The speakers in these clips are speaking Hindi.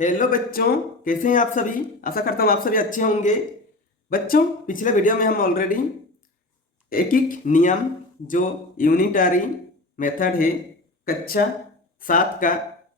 हेलो बच्चों, कैसे हैं आप सभी। आशा करता हूँ आप सभी अच्छे होंगे। बच्चों, पिछले वीडियो में हम ऑलरेडी एक एक नियम जो यूनिटरी मेथड है कक्षा 7 का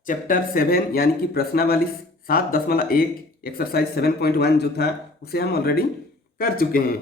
चैप्टर 7 यानी कि प्रश्नावली 7.1 एक्सरसाइज 7.1 जो था उसे हम ऑलरेडी कर चुके हैं।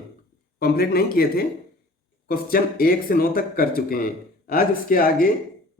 कंप्लीट नहीं किए थे, क्वेश्चन 1 से 9 तक कर चुके हैं। आज उसके आगे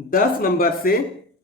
10 नंबर से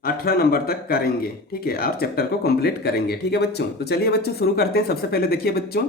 18 नंबर तक करेंगे। ठीक है, आप चैप्टर को कंप्लीट करेंगे। ठीक है बच्चों, तो चलिए बच्चों शुरू करते हैं। सबसे पहले देखिए बच्चों,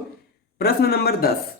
प्रश्न नंबर 10।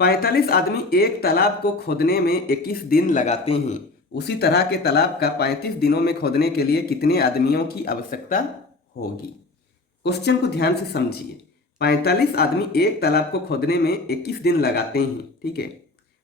45 आदमी एक तालाब को खोदने में 21 दिन लगाते हैं। उसी तरह के तालाब का 35 दिनों में खोदने के लिए कितने आदमियों की आवश्यकता होगी। क्वेश्चन को ध्यान से समझिए। 45 आदमी एक तालाब को खोदने में 21 दिन लगाते हैं। ठीक है,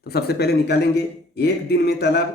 तो सबसे पहले निकालेंगे एक दिन में तालाब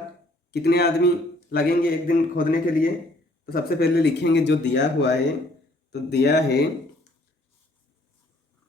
कितने आदमी लगेंगे एक दिन खोदने के लिए। तो सबसे पहले लिखेंगे जो दिया हुआ है, तो दिया है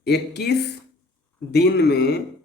21 दिन में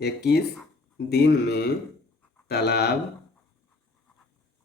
21 दिन में तालाब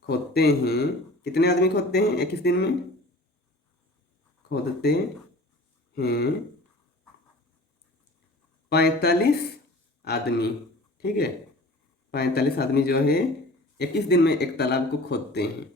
खोदते हैं। कितने आदमी खोदते हैं 21 दिन में? खोदते हैं 45 आदमी। ठीक है, 45 आदमी जो है 21 दिन में एक तालाब को खोदते हैं।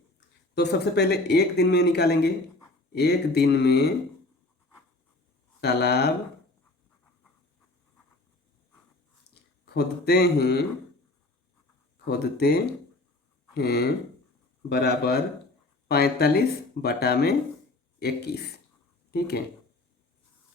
तो सबसे पहले एक दिन में निकालेंगे। एक दिन में तालाब खोदते हैं बराबर 45/21। ठीक है,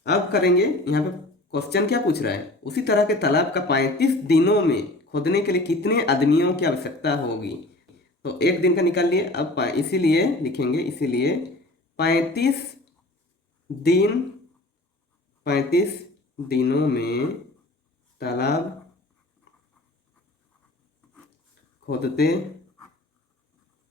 अब करेंगे। यहाँ पे क्वेश्चन क्या पूछ रहा है, उसी तरह के तालाब का 35 दिनों में खोदने के लिए कितने आदमियों की आवश्यकता होगी। तो एक दिन का निकाल लिए। अब इसीलिए लिखेंगे, इसीलिए 35 दिन 35 दिनों में तालाब खोदते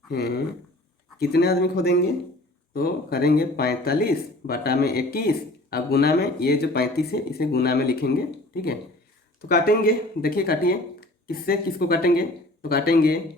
हैं। कितने आदमी खोदेंगे? तो करेंगे 45/21। अब गुना में ये जो 35 है इसे गुना में लिखेंगे। ठीक है, तो काटेंगे। देखिए काटिए, किससे किसको काटेंगे। तो काटेंगे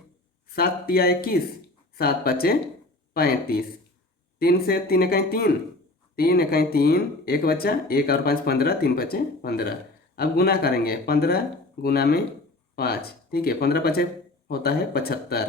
7 तिया 21, 7 पचे 35, 3 से 3 इकाई 3, 3 इकाई 3, एक बचा, 1 और 5 15, 3 पचे 15। अब गुना करेंगे 15 गुना में 5। ठीक है, 15 पचे होता है 75।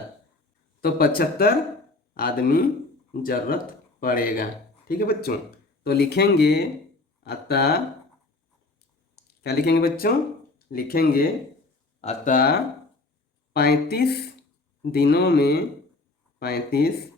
तो 75 आदमी जरूरत पड़ेगा। ठीक है बच्चों, तो लिखेंगे अतः, क्या लिखेंगे बच्चों? लिखेंगे अतः 35 दिनों में 35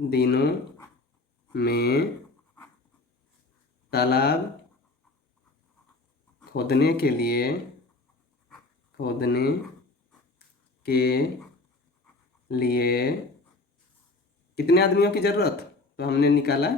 दिनों में तालाब खोदने के लिए कितने आदमियों की जरूरत। तो हमने निकाला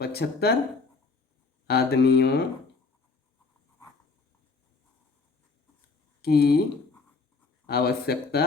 75 आदमियों की आवश्यकता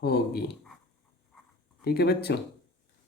होगी। ठीक है बच्चों,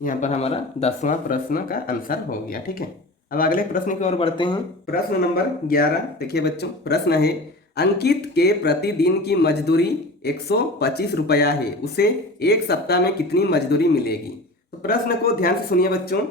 यहाँ पर हमारा 10वां प्रश्न का आंसर हो गया। ठीक है, अब अगले प्रश्न की ओर बढ़ते हैं। प्रश्न नंबर 11। देखिए बच्चों, प्रश्न है अंकित के प्रतिदिन की मजदूरी 125 रुपया है, उसे एक सप्ताह में कितनी मजदूरी मिलेगी। तो प्रश्न को ध्यान से सुनिए बच्चों।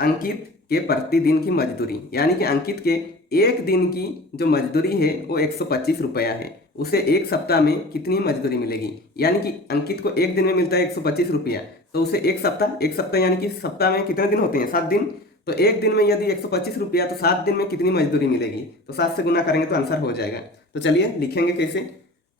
अंकित के प्रतिदिन की मजदूरी यानी कि अंकित के एक दिन की जो मजदूरी है वो 125 रुपया है, उसे एक सप्ताह में कितनी मजदूरी मिलेगी। यानी कि अंकित को एक दिन में मिलता है 125 रुपया, तो उसे एक सप्ताह यानी कि सप्ताह में कितने दिन होते हैं? 7 दिन। तो एक दिन में यदि 125 रुपया, तो 7 दिन में कितनी मजदूरी मिलेगी। तो 7 से गुना करेंगे तो आंसर हो जाएगा। तो चलिए लिखेंगे कैसे।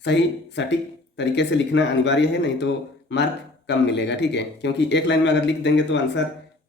सही सटीक तरीके से लिखना अनिवार्य है, नहीं तो मार्क कम मिलेगा। ठीक है, क्योंकि एक लाइन में अगर लिख देंगे तो आंसर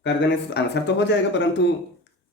कर देने से आंसर तो हो जाएगा, परंतु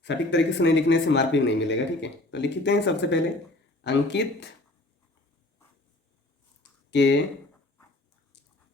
सटीक तरीके से नहीं लिखने से मार्क भी नहीं मिलेगा। ठीक है, तो लिखते हैं सबसे पहले अंकित के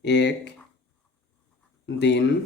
एक दिन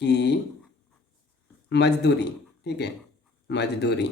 की मजदूरी। ठीक है, मजदूरी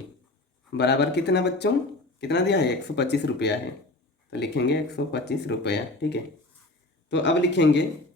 बराबर कितना बच्चों? कितना दिया है? 125 रुपया है, तो लिखेंगे 125 रुपया। ठीक है, तो अब लिखेंगे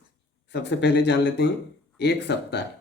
सबसे पहले जान लेते हैं एक सप्ताह।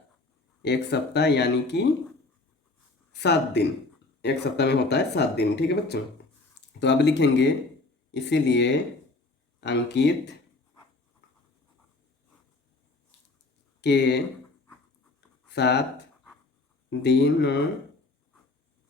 एक सप्ताह यानी कि 7 दिन। एक सप्ताह में होता है 7 दिन। ठीक है बच्चों, तो अब लिखेंगे इसीलिए अंकित के 7 दिनों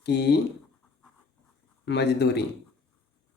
की मजदूरी।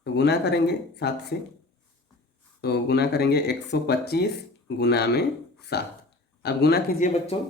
तो गुना करेंगे 7 से, तो गुना करेंगे 125 गुना में 7। अब गुना कीजिए बच्चों,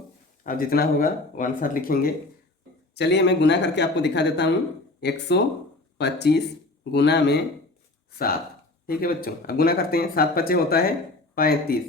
अब जितना होगा वो आंसर लिखेंगे। चलिए मैं गुना करके आपको दिखा देता हूँ। 125 गुना में 7। ठीक है बच्चों, अब गुना करते हैं। 7 पचे होता है 35,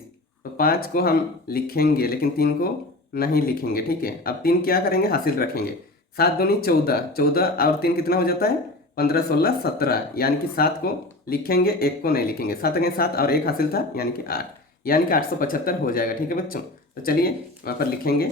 तो 5 को हम लिखेंगे लेकिन 3 को नहीं लिखेंगे। ठीक है, अब 3 क्या करेंगे, हासिल रखेंगे। 7 दूनी 14, 14 और 3 कितना हो जाता है 15, 16, 17, यानी कि 7 को लिखेंगे, 1 को नहीं लिखेंगे। 7 अगे 7 और 1 हासिल था यानी कि 8, यानी कि 875 हो जाएगा। ठीक है बच्चों, तो चलिए वहाँ पर लिखेंगे,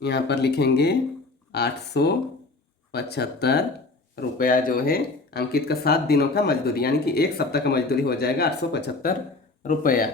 यहाँ पर लिखेंगे 875 रुपया जो है अंकित का 7 दिनों का मजदूरी, यानी कि 1 सप्ताह का मजदूरी हो जाएगा 875 रुपया।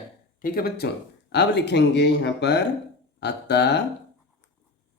ठीक है बच्चों, अब लिखेंगे यहाँ पर अतः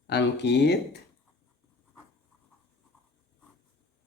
अंकित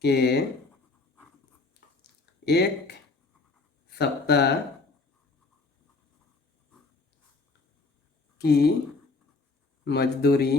के 1 सप्ताह की मजदूरी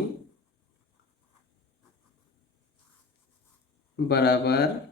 बराबर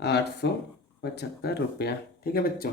875 रुपया। ठीक है बच्चों,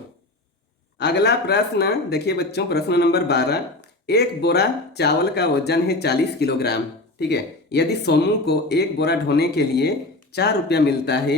अगला प्रश्न देखिए बच्चों, प्रश्न नंबर 12। एक बोरा चावल का वजन है 40 किलोग्राम। ठीक है, यदि सोमू को एक बोरा ढोने के लिए 4 रुपया मिलता है,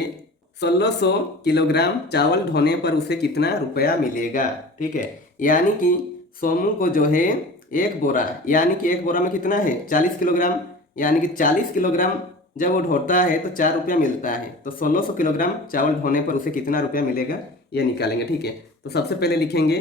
1600 किलोग्राम चावल ढोने पर उसे कितना रुपया मिलेगा। ठीक है, यानी कि सोमू को जो है एक बोरा, यानी कि एक बोरा में कितना है 40 किलोग्राम, यानी कि 40 किलोग्राम जब वो ढोता है तो 4 रुपया मिलता है। तो 1600 किलोग्राम चावल ढोने पर उसे कितना रुपया मिलेगा ये निकालेंगे। ठीक है, तो सबसे पहले लिखेंगे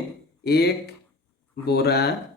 एक बोरा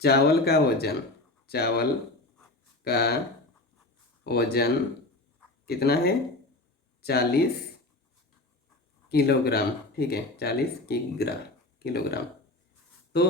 चावल का वजन, चावल का वजन कितना है 40 किलोग्राम। ठीक है, 40 किलोग्राम। तो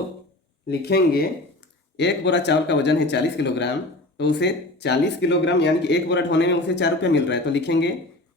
लिखेंगे एक बोरा चावल का वजन है 40 किलोग्राम, तो उसे 40 किलोग्राम यानी कि एक बोरा ढोने में उसे 4 रुपया मिल रहा है, तो लिखेंगे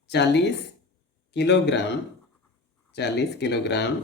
40 किलोग्राम, 40 किलोग्राम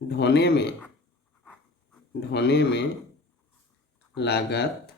ढोने में लागत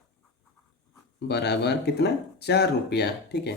बराबर कितना 4 रुपया। ठीक है,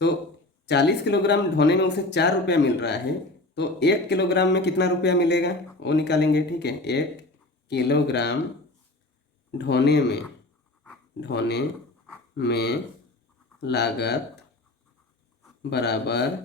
तो 40 किलोग्राम ढोने में उसे 4 रुपया मिल रहा है, तो 1 किलोग्राम में कितना रुपया मिलेगा वो निकालेंगे। ठीक है, 1 किलोग्राम ढोने में लागत बराबर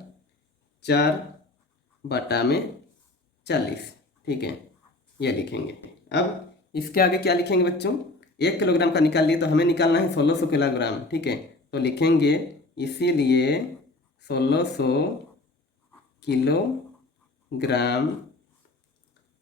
4/40। ठीक है, ये लिखेंगे। अब इसके आगे क्या लिखेंगे बच्चों, 1 किलोग्राम का निकाल लिए तो हमें निकालना है 1600 किलोग्राम। ठीक है, तो लिखेंगे इसीलिए 1600 किलोग्राम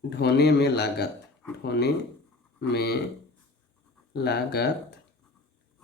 ढोने में लागत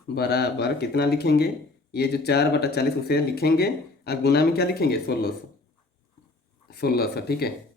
बराबर कितना लिखेंगे, ये जो 4/40 उसे लिखेंगे और गुना में क्या लिखेंगे 1600। ठीक है,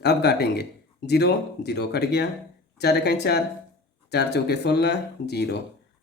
अब काटेंगे, 0 0 कट गया, 4 1 4, 4 चौके 16, 0।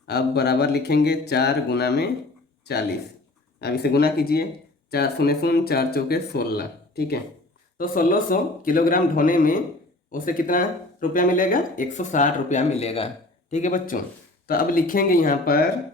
अब बराबर लिखेंगे 4 गुना में 40। अब इसे गुना कीजिए, 4 शून्य शून्य, 4 चौके 16। ठीक है, तो 1600 किलोग्राम ढोने में उसे कितना रुपया मिलेगा 160 रुपया मिलेगा। ठीक है बच्चों, तो अब लिखेंगे यहाँ पर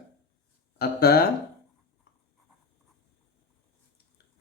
अतः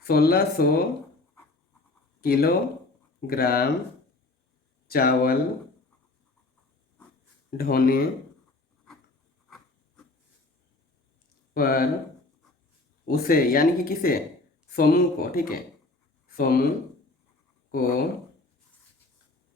1600 किलोग्राम चावल ढोने पर उसे, यानी कि किसे, सोमू को, ठीक है, सोमू को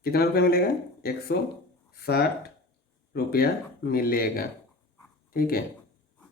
कितना रुपया मिलेगा 160 रुपया मिलेगा। ठीक है,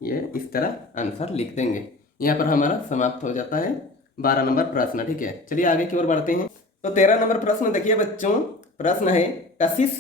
ये इस तरह आंसर लिख देंगे। यहाँ पर हमारा समाप्त हो जाता है 12 नंबर प्रश्न। ठीक है, चलिए आगे की ओर बढ़ते हैं। तो 13 नंबर प्रश्न देखिए बच्चों, प्रश्न है कशिश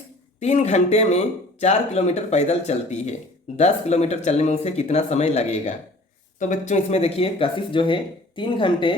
3 घंटे में 4 किलोमीटर पैदल चलती है, 10 किलोमीटर चलने में उसे कितना समय लगेगा। तो बच्चों इसमें देखिए कशिश जो है 3 घंटे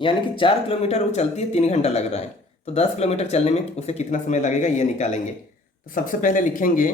यानी कि 4 किलोमीटर वो चलती है, 3 घंटा लग रहा है, तो 10 किलोमीटर चलने में उसे कितना समय लगेगा ये निकालेंगे। तो सबसे पहले लिखेंगे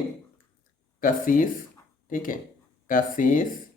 कशिश, ठीक है, कशिश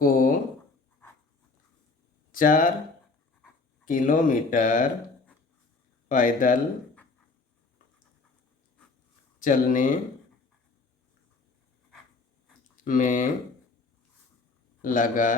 को 4 किलोमीटर पैदल चलने में लगा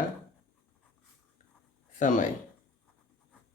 समय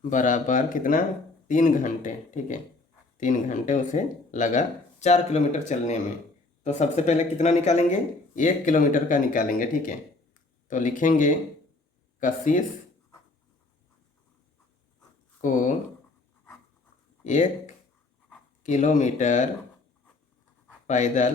बराबर कितना, 3 घंटे। ठीक है, 3 घंटे उसे लगा 4 किलोमीटर चलने में। तो सबसे पहले कितना निकालेंगे, 1 किलोमीटर का निकालेंगे। ठीक है, तो लिखेंगे कशिश को 1 किलोमीटर पैदल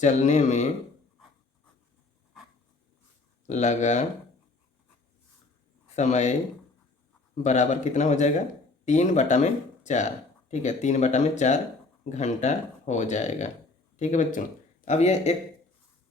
चलने में लगा समय बराबर कितना हो जाएगा, 3/4। ठीक है, 3/4 घंटा हो जाएगा। ठीक है बच्चों, अब ये 1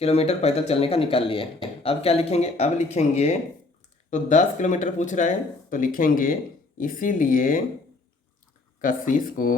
किलोमीटर पैदल चलने का निकाल लिया है। अब क्या लिखेंगे, अब लिखेंगे तो 10 किलोमीटर पूछ रहा है, तो लिखेंगे इसीलिए कशिश को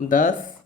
10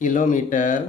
किलोमीटर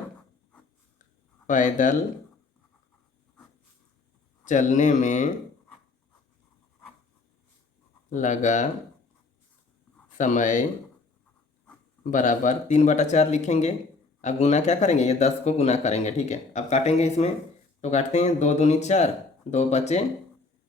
पैदल चलने में लगा समय बराबर 3/4 लिखेंगे। अब गुना क्या करेंगे, ये 10 को गुना करेंगे। ठीक है, अब काटेंगे इसमें, तो काटते हैं 2 दूनी 4, 2 बचे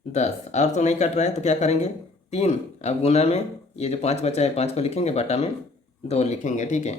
10, और तो नहीं कट रहा है तो क्या करेंगे 3। अब गुना में ये जो 5 बचा है 5 को लिखेंगे, बटा में 2 लिखेंगे। ठीक है,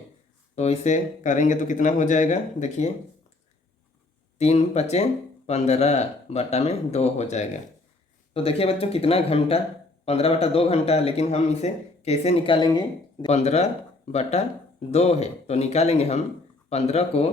तो इसे करेंगे तो कितना हो जाएगा, देखिए 3 बचे 15, बटा में 2 हो जाएगा। तो देखिए बच्चों कितना घंटा, 15/2 घंटा। लेकिन हम इसे कैसे निकालेंगे, 15/2 है तो निकालेंगे हम 15 को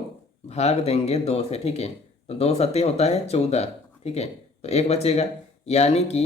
भाग देंगे 2 से। ठीक है, तो 2 सत्ते होता है 14। ठीक है, तो 1 बचेगा, यानी कि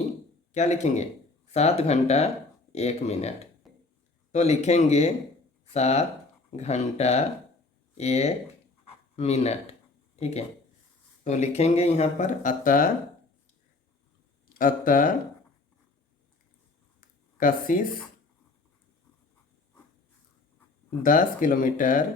क्या लिखेंगे 7 घंटा 1 मिनट। तो लिखेंगे 7 घंटा 1 मिनट। ठीक है, तो लिखेंगे यहाँ पर अतः कशिश 10 किलोमीटर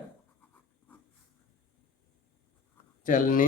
चलने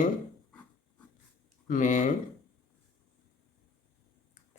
में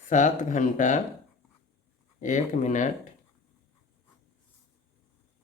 7 घंटा 1 मिनट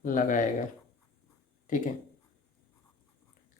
लगाएगा। ठीक है,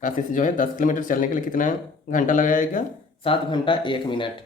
कशिश जो है 10 किलोमीटर चलने के लिए कितना घंटा लगाएगा, 7 घंटा 1 मिनट।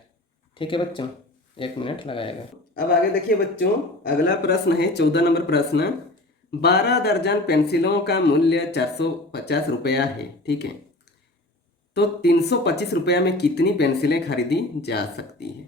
ठीक है बच्चों, 1 मिनट लगाएगा। अब आगे देखिए बच्चों, अगला प्रश्न है 14 नंबर प्रश्न। 12 दर्जन पेंसिलों का मूल्य 450 रुपया है। ठीक है, तो 325 रुपया में कितनी पेंसिलें खरीदी जा सकती है।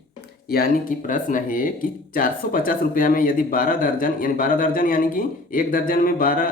यानी कि प्रश्न है कि 450 रुपया में यदि 12 दर्जन, यानी 12 दर्जन यानी कि 1 दर्जन में 12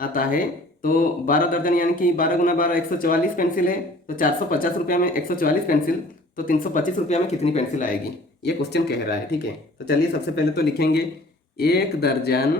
आता है, तो 12 दर्जन यानी कि 12 गुना 12 144 पेंसिल है। तो 450 रुपया में 144 पेंसिल, तो 325 रुपया में कितनी पेंसिल आएगी, ये क्वेश्चन कह रहा है। ठीक है, तो चलिए सबसे पहले तो लिखेंगे 1 दर्जन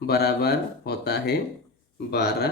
बराबर होता है 12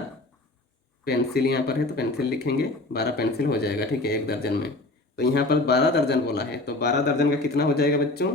पेंसिल। यहाँ पर है तो पेंसिल लिखेंगे, 12 पेंसिल हो जाएगा। ठीक है, 1 दर्जन में, तो यहाँ पर 12 दर्जन बोला है, तो 12 दर्जन का कितना हो जाएगा बच्चों,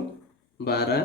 12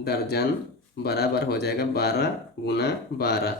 दर्जन बराबर हो जाएगा 12 गुना 12,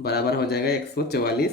बराबर हो जाएगा 144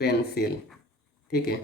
पेंसिल। ठीक है,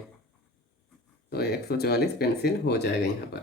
तो 144 पेंसिल हो जाएगा यहाँ पर।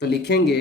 तो लिखेंगे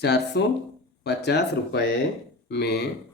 450 रुपये में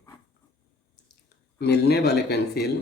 मिलने वाले पेंसिल,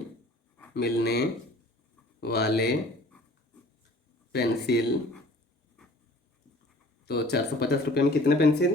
तो 450 रुपये में कितने पेंसिल,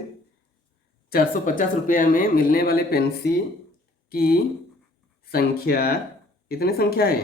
450 रुपये में मिलने वाले पेंसिल की संख्या, कितनी संख्या है,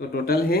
तो टोटल है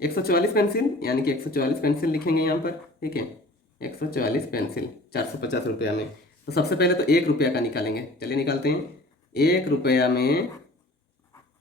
144 पेंसिल, यानी कि 144 पेंसिल लिखेंगे यहाँ पर। ठीक है, 144 पेंसिल 450 रुपया में। तो सबसे पहले तो 1 रुपया का निकालेंगे, चलिए निकालते हैं। 1 रुपया में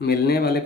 मिलने वाले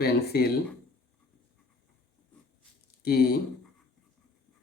पेंसिल की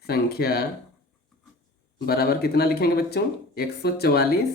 संख्या बराबर कितना लिखेंगे बच्चों, 144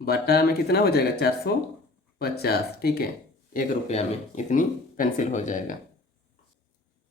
बटा में कितना हो जाएगा 450। ठीक है, 1 रुपया में इतनी पेंसिल हो जाएगा।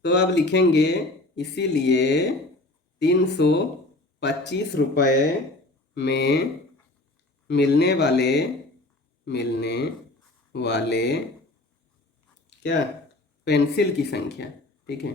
तो अब लिखेंगे इसीलिए 325 रुपये में मिलने वाले क्या, पेंसिल की संख्या। ठीक है,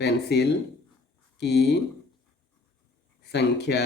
पेंसिल की संख्या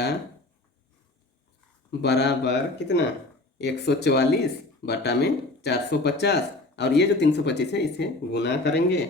बराबर कितना 144 बटा में 450, और ये जो 325 है इसे गुना करेंगे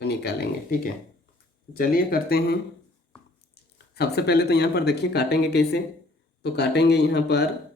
तो निकालेंगे। ठीक है, चलिए करते हैं। सबसे पहले तो यहाँ पर देखिए काटेंगे कैसे, तो काटेंगे यहाँ पर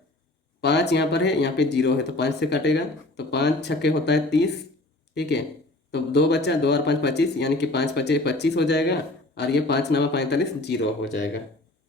5 यहाँ पर है, यहाँ पे 0 है तो 5 से काटेगा, तो 5 छक्के होता है 30। ठीक है, तो 2 बचा, 2 और 5 25, यानी कि 5 पचे 25 हो जाएगा, और ये 5 9 45 0 हो जाएगा।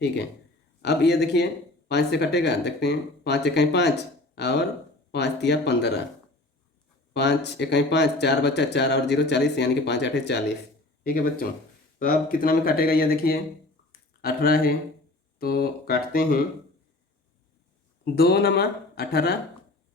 ठीक है, अब ये देखिए 5 से कटेगा, देखते हैं 5 इकाई 5 और 5 दिया 15, 5 इकाई 5, 4 बचा, 4 और 0 40, यानी कि 5 8 40। ठीक है बच्चों, तो अब कितना में काटेगा, ये देखिए 18 है, तो काटते हैं 2 नमा 18,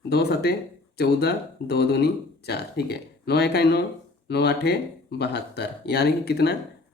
2 सते 14, 2 दूनी 4। ठीक है, 9 इकाई 9, 9 आठे 72, यानी कि कितना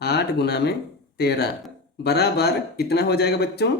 8 गुना में 13 बराबर कितना हो जाएगा बच्चों,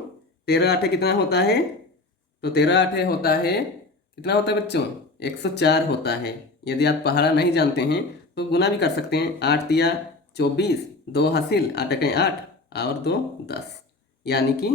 13 आठे कितना होता है, तो 13 आठे होता है कितना होता है बच्चों 104 होता है। यदि आप पहाड़ा नहीं जानते हैं तो गुना भी कर सकते हैं, 8 दिया 24, 2 हासिल 8 इकाई 8 और 2 10, यानी कि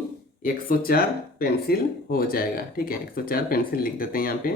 104 पेंसिल हो जाएगा। ठीक है, 104 पेंसिल लिख देते हैं यहाँ पे,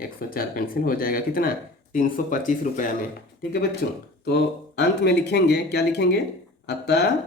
104 पेंसिल हो जाएगा कितना 325 रुपया में। ठीक है बच्चों, तो अंत में लिखेंगे, क्या लिखेंगे, अतः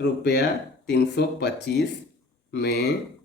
रुपया 325 में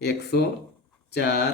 104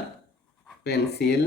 पेंसिल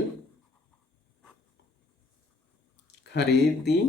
खरीदी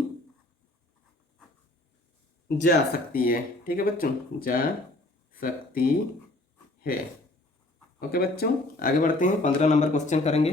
जा सकती है। ठीक है बच्चों, जा सकती है। ओके बच्चों, आगे बढ़ते हैं, 15 नंबर क्वेश्चन करेंगे।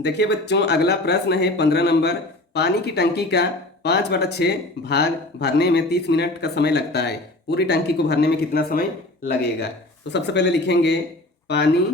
देखिए बच्चों, अगला प्रश्न है 15 नंबर, पानी की टंकी का 5/6 भाग भरने में 30 मिनट का समय लगता है, पूरी टंकी को भरने में कितना समय लगेगा। तो सबसे पहले लिखेंगे पानी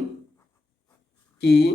की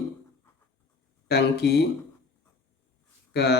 टंकी का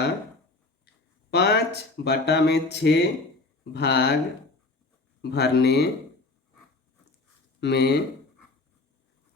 5/6 भाग भरने में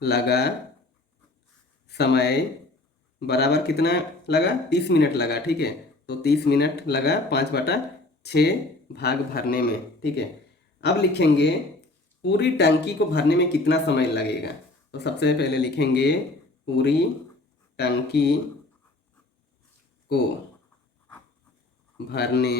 लगा समय बराबर कितना लगा 30 मिनट लगा। ठीक है, तो 30 मिनट लगा 5/6 भाग भरने में। ठीक है, अब लिखेंगे पूरी टंकी को भरने में कितना समय लगेगा। तो सबसे पहले लिखेंगे पूरी टंकी को भरने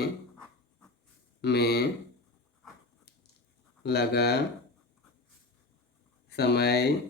में लगा समय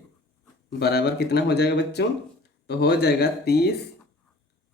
बराबर कितना हो जाएगा बच्चों, तो हो जाएगा 30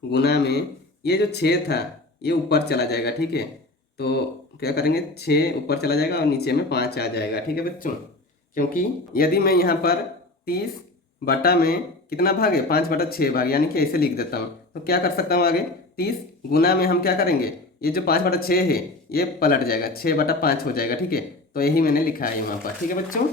गुना में ये जो 6 था ये ऊपर चला जाएगा। ठीक है, तो क्या करेंगे 6 ऊपर चला जाएगा और नीचे में 5 आ जाएगा। ठीक है बच्चों, क्योंकि यदि मैं यहाँ पर 30 बटा में कितना भाग है 5/6 भाग, यानी कि ऐसे लिख देता हूँ, तो क्या कर सकता हूँ आगे 30 गुना में हम क्या करेंगे, ये जो 5/6 है ये पलट जाएगा 6/5 हो जाएगा। ठीक है, तो यही मैंने लिखा है यहाँ पर। ठीक है बच्चों,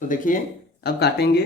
तो देखिए अब काटेंगे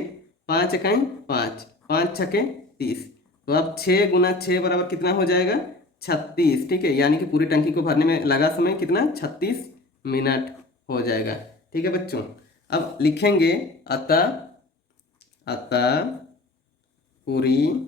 5 इकाई 5, 5 छक्के 30, तो अब 6 गुना 6 बराबर कितना हो जाएगा 36। ठीक है, यानी कि पूरी टंकी को भरने में लगा समय कितना 36 मिनट हो जाएगा। ठीक है बच्चों, अब लिखेंगे अतः पूरी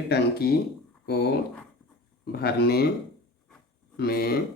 टंकी को भरने में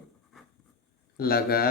लगा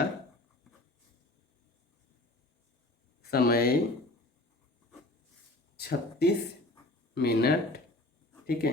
समय 36 मिनट। ठीक है,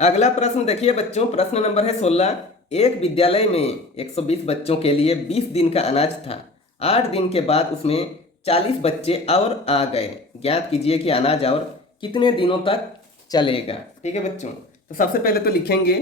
अगला प्रश्न देखिए बच्चों, प्रश्न नंबर है 16, एक विद्यालय में 120 बच्चों के लिए 20 दिन का अनाज था, 8 दिन के बाद उसमें 40 बच्चे और आ गए, ज्ञात कीजिए कि अनाज और कितने दिनों तक चलेगा। ठीक है बच्चों, तो सबसे पहले तो लिखेंगे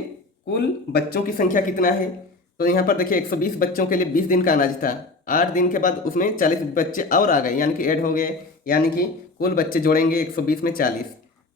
कुल बच्चों की संख्या कितना है, तो यहाँ पर देखिए 120 बच्चों के लिए 20 दिन का अनाज था, 8 दिन के बाद उसमें 40 बच्चे और आ गए, यानी कि ऐड हो गए, यानी कि कुल बच्चे जोड़ेंगे 120 में 40,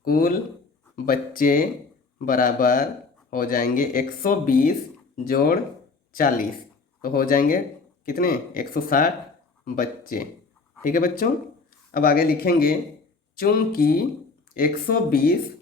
कुल बच्चे बराबर हो जाएंगे 120 जोड़ 40, तो हो जाएंगे कितने 160 बच्चे। ठीक है बच्चों, अब आगे लिखेंगे चूंकि 120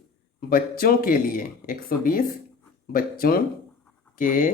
बच्चों के लिए 120 बच्चों के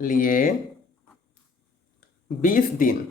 लिए 20 दिन,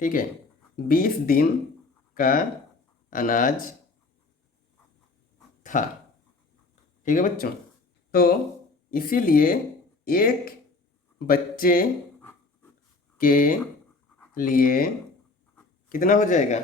ठीक है 20 दिन का अनाज था। ठीक है बच्चों, तो इसीलिए एक बच्चे के लिए कितना हो जाएगा?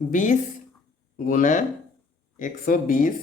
20 गुना 120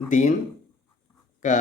दिन का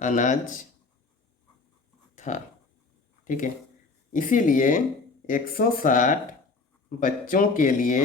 अनाज था। ठीक है, इसीलिए 160 बच्चों के लिए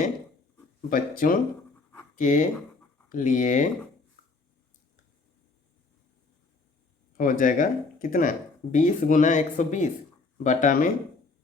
हो जाएगा कितना? 20 गुना 120 बटा में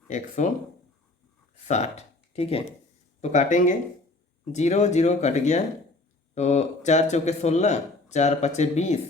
160। ठीक है, तो काटेंगे, 0 0 कट गया, तो 4 चौके 16, 4 पचे 20,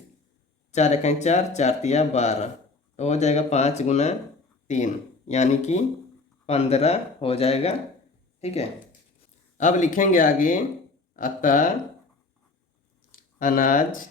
4 एकाई 4, 4 तिया 12, तो हो जाएगा 5 गुना 3 यानी कि 15 हो जाएगा। ठीक है, अब लिखेंगे आगे, अतः अनाज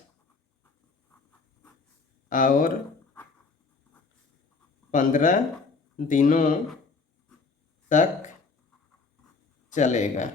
और 15 दिनों तक चलेगा।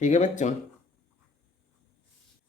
ठीक है बच्चों,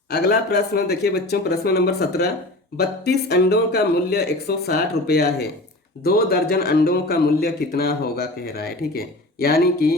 अगला प्रश्न देखिए बच्चों, प्रश्न नंबर 17। 32 अंडों का मूल्य 160 रुपया है, 2 दर्जन अंडों का मूल्य कितना होगा कह रहा है। ठीक है, यानी कि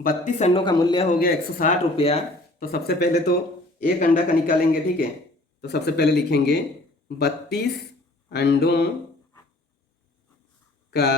32 अंडों का मूल्य हो गया 160 रुपया। तो सबसे पहले तो एक अंडा का निकालेंगे। ठीक है, तो सबसे पहले लिखेंगे 32 अंडों का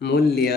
मूल्य,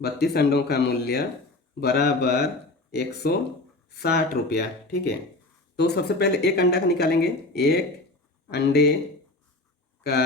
32 अंडों का मूल्य बराबर 160 रुपया। ठीक है, तो सबसे पहले एक अंडा का निकालेंगे। एक अंडे का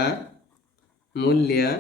मूल्य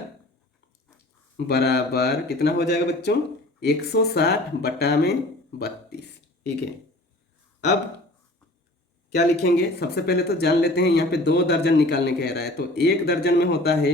बराबर कितना हो जाएगा बच्चों? 160 बटा में 32। ठीक है, अब क्या लिखेंगे? सबसे पहले तो जान लेते हैं, यहाँ पे 2 दर्जन निकालने कह रहा है, तो एक दर्जन में होता है,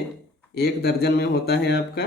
एक दर्जन में होता है आपका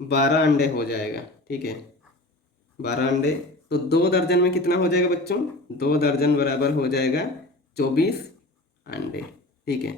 12 अंडे हो जाएगा। ठीक है, 12 अंडे, तो 2 दर्जन में कितना हो जाएगा बच्चों? 2 दर्जन बराबर हो जाएगा 24 अंडे। ठीक है,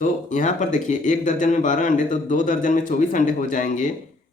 तो यहाँ पर देखिए, एक दर्जन में 12 अंडे, तो 2 दर्जन में 24 अंडे हो जाएंगे,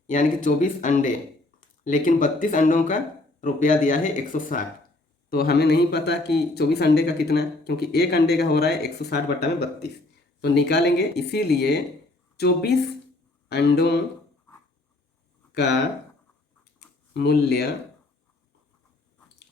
यानी कि 24 अंडे। लेकिन 32 अंडों का रुपया दिया है 160, तो हमें नहीं पता कि 24 अंडे का कितना, क्योंकि एक अंडे का हो रहा है 160 बटा में 32, तो निकालेंगे। इसीलिए 24 अंडों का मूल्य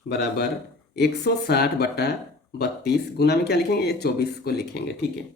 बराबर 160 बटा 32, गुना में क्या लिखेंगे? ये 24 को लिखेंगे। ठीक है,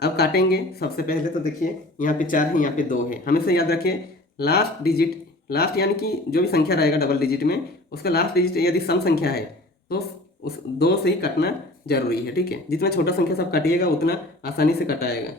अब काटेंगे। सबसे पहले तो देखिए, यहाँ पे 4 है, यहाँ पे 2 है। हमेशा याद रखिए, लास्ट डिजिट, लास्ट यानी कि जो भी संख्या रहेगा डबल डिजिट में, उसका लास्ट डिजिट यदि सम संख्या है तो उस 2 से ही कटना जरूरी है। ठीक है, जितना छोटा संख्या सब काटिएगा उतना आसानी से कटाएगा,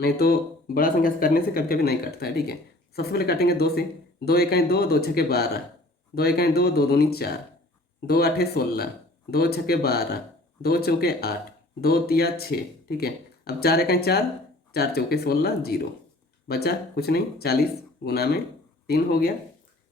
नहीं तो बड़ा संख्या से करने से कभी कभी नहीं कटता है। ठीक है, सबसे पहले काटेंगे 2 से। 2 एकाई 2, 2 छके 12, 2 एकाई 2, 2 दूनी 4, 2 आठे 16, 2 छके 12, 2 चौके 8, 2 तिया 6। ठीक है, अब 4 एकाई 4, 4 चौके 16, 0 बचा कुछ नहीं, 40 गुना में 3 हो गया,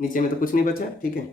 नीचे में तो कुछ नहीं बचा। ठीक है,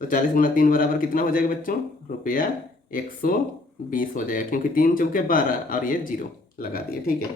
तो 40 गुना 3 बराबर कितना हो जाएगा बच्चों? रुपया 120 हो जाएगा, क्योंकि 3 चौके 12 और ये 0 लगा दिए। ठीक है,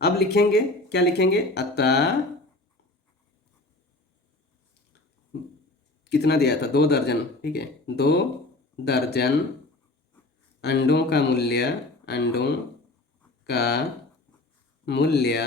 अब लिखेंगे, क्या लिखेंगे? अतः कितना दिया था? 2 दर्जन। ठीक है, 2 दर्जन अंडों का मूल्य, अंडों का मूल्य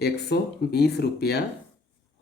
120 रुपया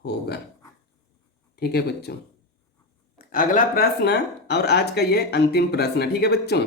होगा। ठीक है बच्चों, अगला प्रश्न और आज का ये अंतिम प्रश्न। ठीक है बच्चों,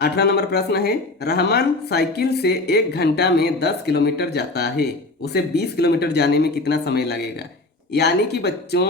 18 नंबर प्रश्न है, रहमान साइकिल से 1 घंटा में 10 किलोमीटर जाता है, उसे 20 किलोमीटर जाने में कितना समय लगेगा? यानी कि बच्चों,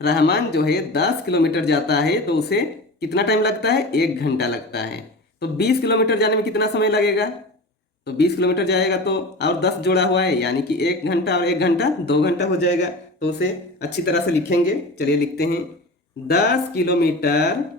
रहमान जो है 10 किलोमीटर जाता है, तो उसे कितना टाइम लगता है? 1 घंटा लगता है। तो 20 किलोमीटर जाने में कितना समय लगेगा? तो 20 किलोमीटर जाएगा तो और 10 जोड़ा हुआ है, यानी कि 1 घंटा और 1 घंटा 2 घंटा हो जाएगा। तो उसे अच्छी तरह से लिखेंगे। चलिए लिखते हैं, 10 किलोमीटर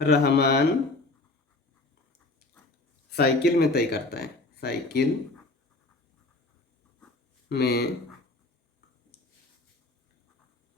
रहमान साइकिल में तय करता है, साइकिल में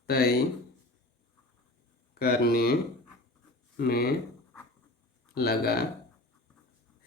तय करने में लगा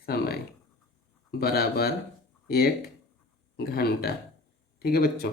समय बराबर 1 घंटा। ठीक है बच्चों,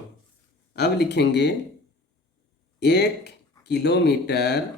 अब लिखेंगे 1 किलोमीटर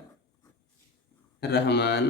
रहमान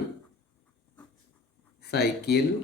साइकिल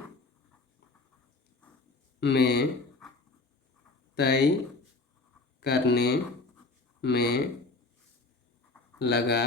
में तय करने में लगा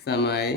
समय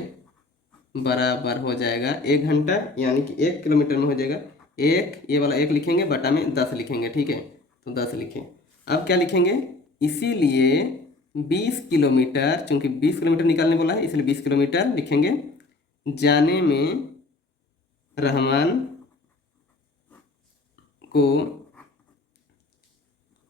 बराबर हो जाएगा 1 घंटा, यानी कि 1 किलोमीटर में हो जाएगा एक, ये वाला 1 लिखेंगे, बटा में 10 लिखेंगे। ठीक है, तो 10 लिखें। अब क्या लिखेंगे, इसीलिए 20 किलोमीटर, चूंकि 20 किलोमीटर निकालने बोला है इसलिए 20 किलोमीटर लिखेंगे। जाने में रहमान को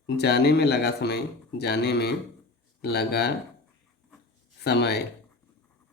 जाने में लगा समय, जाने में लगा समय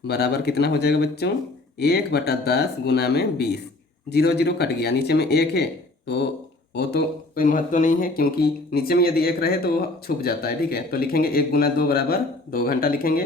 बराबर कितना हो जाएगा बच्चों, 1/10 गुना में 20। 0 0 कट गया, नीचे में 1 है तो वो तो कोई महत्व नहीं है, क्योंकि नीचे में यदि 1 रहे तो वो छुप जाता है। ठीक है, तो लिखेंगे 1 गुना 2 बराबर 2 घंटा लिखेंगे,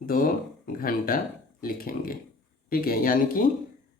2 घंटा लिखेंगे। ठीक है, यानी कि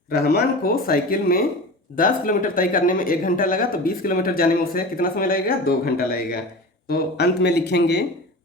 रहमान को साइकिल में 10 किलोमीटर तय करने में 1 घंटा लगा, तो 20 किलोमीटर जाने में उसे कितना समय लगेगा, 2 घंटा लगेगा। तो अंत में लिखेंगे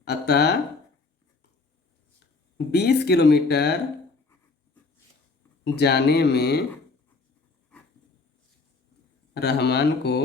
अतः 20 किलोमीटर जाने में रहमान को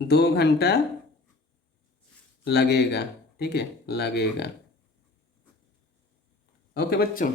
2 घंटा लगेगा। ठीक है, लगेगा। ओके बच्चों,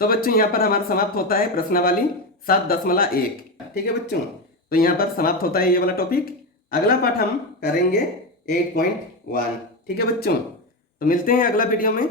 तो बच्चों यहाँ पर हमारा समाप्त होता है प्रश्नावली 7.1। ठीक है बच्चों, तो यहाँ पर समाप्त होता है ये वाला टॉपिक। अगला पाठ हम करेंगे 8.1। ठीक है बच्चों, तो मिलते हैं अगला वीडियो में।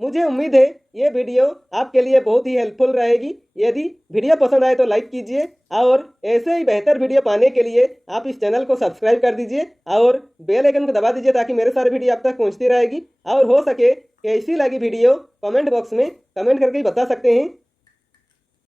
मुझे उम्मीद है ये वीडियो आपके लिए बहुत ही हेल्पफुल रहेगी। यदि वीडियो पसंद आए तो लाइक कीजिए, और ऐसे ही बेहतर वीडियो पाने के लिए आप इस चैनल को सब्सक्राइब कर दीजिए और बेल आइकन को दबा दीजिए, ताकि मेरे सारे वीडियो आप तक पहुंचती रहेगी। और हो सके कैसी लगी वीडियो कमेंट बॉक्स में कमेंट करके बता सकते हैं।